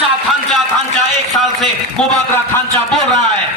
थांचा थांचा थांचा 1 साल से बुबागरा थांचा बोल रहा है,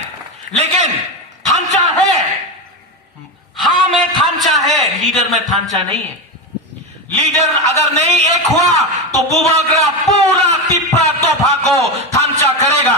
लेकिन थांचा है, हाँ में थांचा है, लीडर में थांचा नहीं है। लीडर अगर नहीं एक हुआ तो बुबागरा पूरा तिप्रा तोहफा को थांचा करेगा।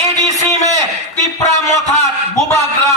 एडीसी में तिप्रा मोथा बुबागरा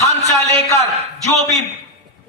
थांचा लेकर जो भी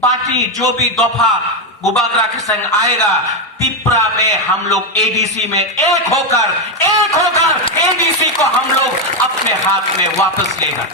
पार्टी जो भी दफा बुबागरा के संग आएगा, तिप्रा में हम लोग एडीसी में एक होकर एडीसी को हम लोग अपने हाथ में वापस लेगा।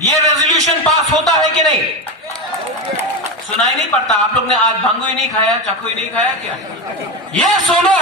ये रेजोल्यूशन पास होता है कि नहीं? सुनाई नहीं पड़ता? आप लोग ने आज भांगू ही नहीं खाया, चाकू ही नहीं खाया क्या? ये सुनो,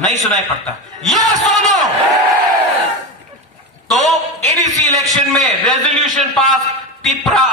नहीं सुनाई पड़ता, ये सुनो। तो एडीसी इलेक्शन में रेजोल्यूशन पास, तिप्रा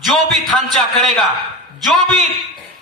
जो भी थांचा करेगा, जो भी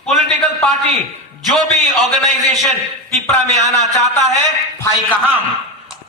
पॉलिटिकल पार्टी, जो भी ऑर्गेनाइजेशन तिप्रा में आना चाहता है, भाई कहाम,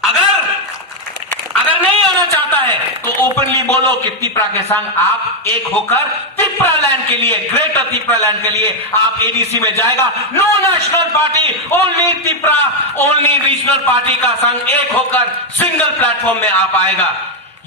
अगर नहीं आना चाहता है तो ओपनली बोलो कि तिप्रा के संग आप एक होकर तिप्रा लैंड के लिए, ग्रेटर तिप्रा लैंड के लिए आप एडीसी में जाएगा। No national party, only Tipra, only regional party का संग एक होकर सिंगल प्लेटफॉर्म में आप आएगा।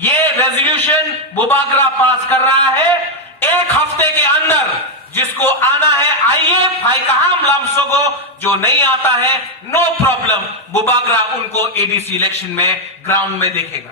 ये रेजोल्यूशन बुबागरा पास कर रहा है। 1 हफ्ते के अंदर जिसको आना है आइए, भाई कहाम लामसोगो, जो नहीं आता है नो प्रॉब्लम, बुबागरा उनको एडीसी इलेक्शन में ग्राउंड में देखेगा।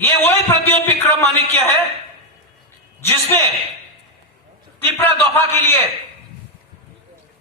ये वही प्रद्योत विक्रम माणिक्य है जिसने तिप्रा दफा के लिए,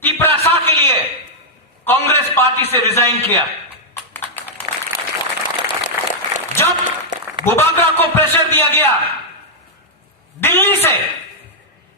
तिप्रा सा के लिए कांग्रेस पार्टी से रिजाइन किया। जब बुबागरा को प्रेशर दिया गया दिल्ली से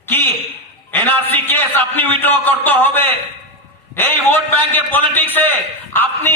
कि एनआरसी केस अपनी विड्रॉ करते होबे, এই ভোট ব্যাংকে পলিটিক্সে আপনি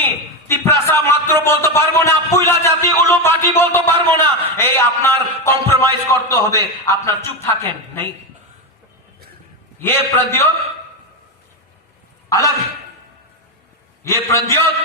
তিপ্রাসা মাত্র বলতে পারবো না, পুইলা জাতিগুলো পার্টি বলতে পারবো না, এই আপনার কম্প্রোমাইজ করতে হবে, আপনার চুপ থাকেন नहीं। ये प्रद्योत अलग है, ये प्रद्योत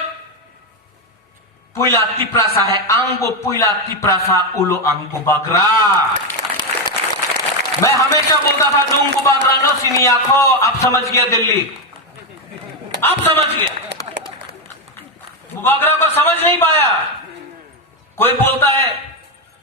पुइला तिप्रासा है, आंगो पुइला तिप्रासा उलो आंगो बागरा। मैं हमेशा बोलता था डूंग बुबागरा नो सिनी आंखो, अब समझ गया दिल्ली, अब समझ गया। बुबागरा को समझ नहीं पाया। कोई बोलता है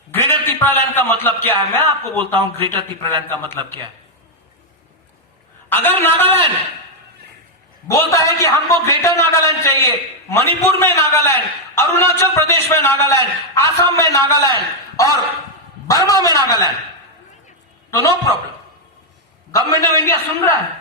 ग्रेटर तिप्रालैंड का मतलब क्या है, मैं आपको बोलता हूं ग्रेटर तिप्रालैंड का मतलब क्या है। अगर नागालैंड बोलता है कि हमको ग्रेटर नागालैंड चाहिए, मणिपुर में नागालैंड, अरुणाचल प्रदेश में नागालैंड, आसाम में नागालैंड और बर्मा में नागालैंड, तो no problem. Government of India सुन रहा है,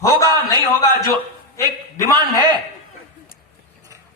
होगा नहीं होगा, जो एक डिमांड है।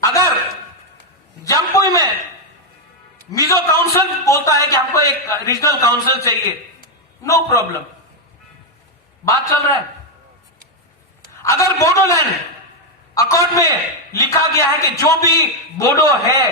अगर जम्पुई में मिजो काउंसिल बोलता है कि हमको एक रीजनल काउंसिल चाहिए, नो प्रॉब्लम, बात चल रहा है। अगर बोडोलैंड अकॉर्ड में लिखा गया है कि जो भी बोडो है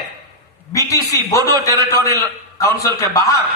बीटीसी, बोडो टेरिटोरियल काउंसिल के बाहर,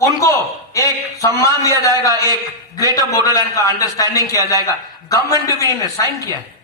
उनको एक सम्मान दिया जाएगा, एक ग्रेटर बोडोलैंड का अंडरस्टैंडिंग किया जाएगा, गवर्नमेंट भी ने साइन किया है।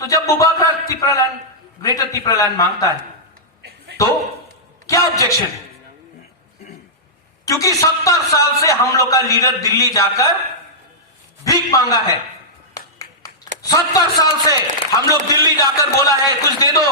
तो जब बुबागरा तिप्रालैंड, ग्रेटर तिप्रालैंड मांगता है तो क्या ऑब्जेक्शन है? क्योंकि 70 साल से हम लोग का लीडर दिल्ली जाकर भीख मांगा है। 70 साल से हम लोग दिल्ली जाकर बोला है कुछ दे दो,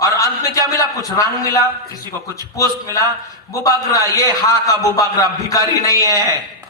और अंत में क्या मिला? कुछ रंग मिला, किसी को कुछ पोस्ट मिला। बुबागरा, ये हा का बुबागरा भिखारी नहीं है,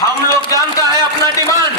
हम लोग जानता है अपना डिमांड।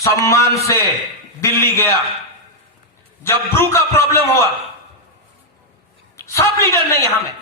सम्मान से दिल्ली गया, जब ब्रू का प्रॉब्लम हुआ, सब लीडर ने यहां में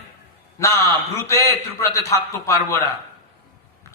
ना ब्रूते त्रिपुराते থাকতে পারবো না,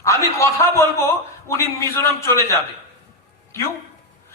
আমি কথা বলবো উনি মিজোরাম চলে যাবে। क्यों?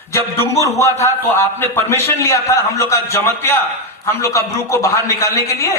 जब डुंगुर हुआ था तो आपने परमिशन लिया था हम लोग का जमतिया, हम लोग का ब्रू को बाहर निकालने के लिए।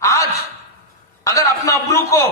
आज अगर अपना ब्रू को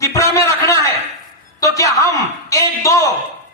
तिप्रा में रखना है तो क्या हम 1-2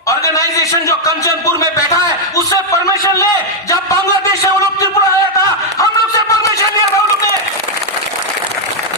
ऑर्गेनाइजेशन जो कंचनपुर में बैठा है उससे परमिशन ले? जब बांग्लादेश से वो लोग त्रिपुरा आया था, हम लोग से परमिशन लिया था उन लोग ने।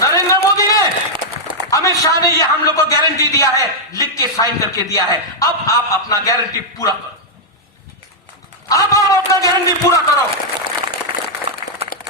नरेंद्र मोदी ने, अमित शाह ने ये हम लोग को गारंटी दिया है, लिख के साइन करके दिया है। अब आप अपना गारंटी पूरा करो, अब आप अपना गारंटी पूरा करो।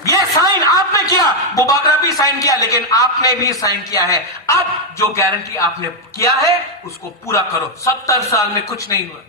ये साइन आपने किया, बुबागरा भी साइन किया, लेकिन आपने भी साइन किया है। अब जो गारंटी आपने किया है उसको पूरा करो। 70 साल में कुछ नहीं हुआ।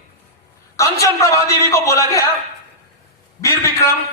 कंचन प्रभा देवी को बोला गया, वीर विक्रम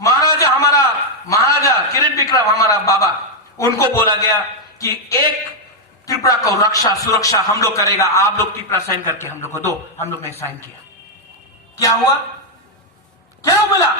महाराजा किरीट विक्रम हमारा बाबा, उनको बोला गया कि एक त्रिपुरा को रक्षा सुरक्षा हम लोग करेगा, आप लोग त्रिपुरा साइन करके हम लोग को दो। हम लोग ने साइन किया। क्या हुआ? क्या मिला?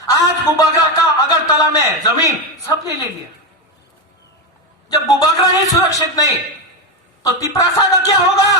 आज बुबागरा का अगरतला में जमीन सबने ले लिया। जब बुबागरा ही सुरक्षित नहीं तो तिपरासा का क्या होगा?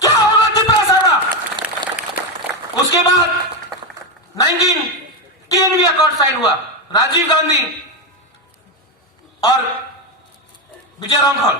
क्या होगा तिपरासा का? उसके बाद 19 अकॉर्ड साइन हुआ। राजीव गांधी और विजय रामफल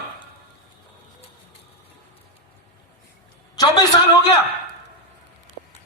24 साल हो गया,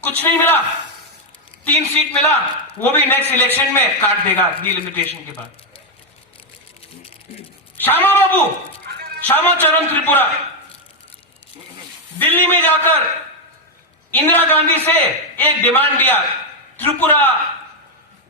कुछ नहीं मिला। 3 सीट मिला, वो भी नेक्स्ट इलेक्शन में काट देगा डिलिमिटेशन के बाद। श्यामा बाबू, श्यामा चरण त्रिपुरा दिल्ली में जाकर इंदिरा गांधी से एक डिमांड दिया, Tripura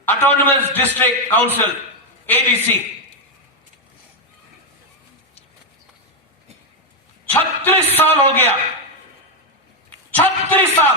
autonomous district council ADC. 36 साल हो गया, 36 साल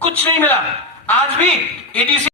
कुछ नहीं मिला। आज भी एडीसी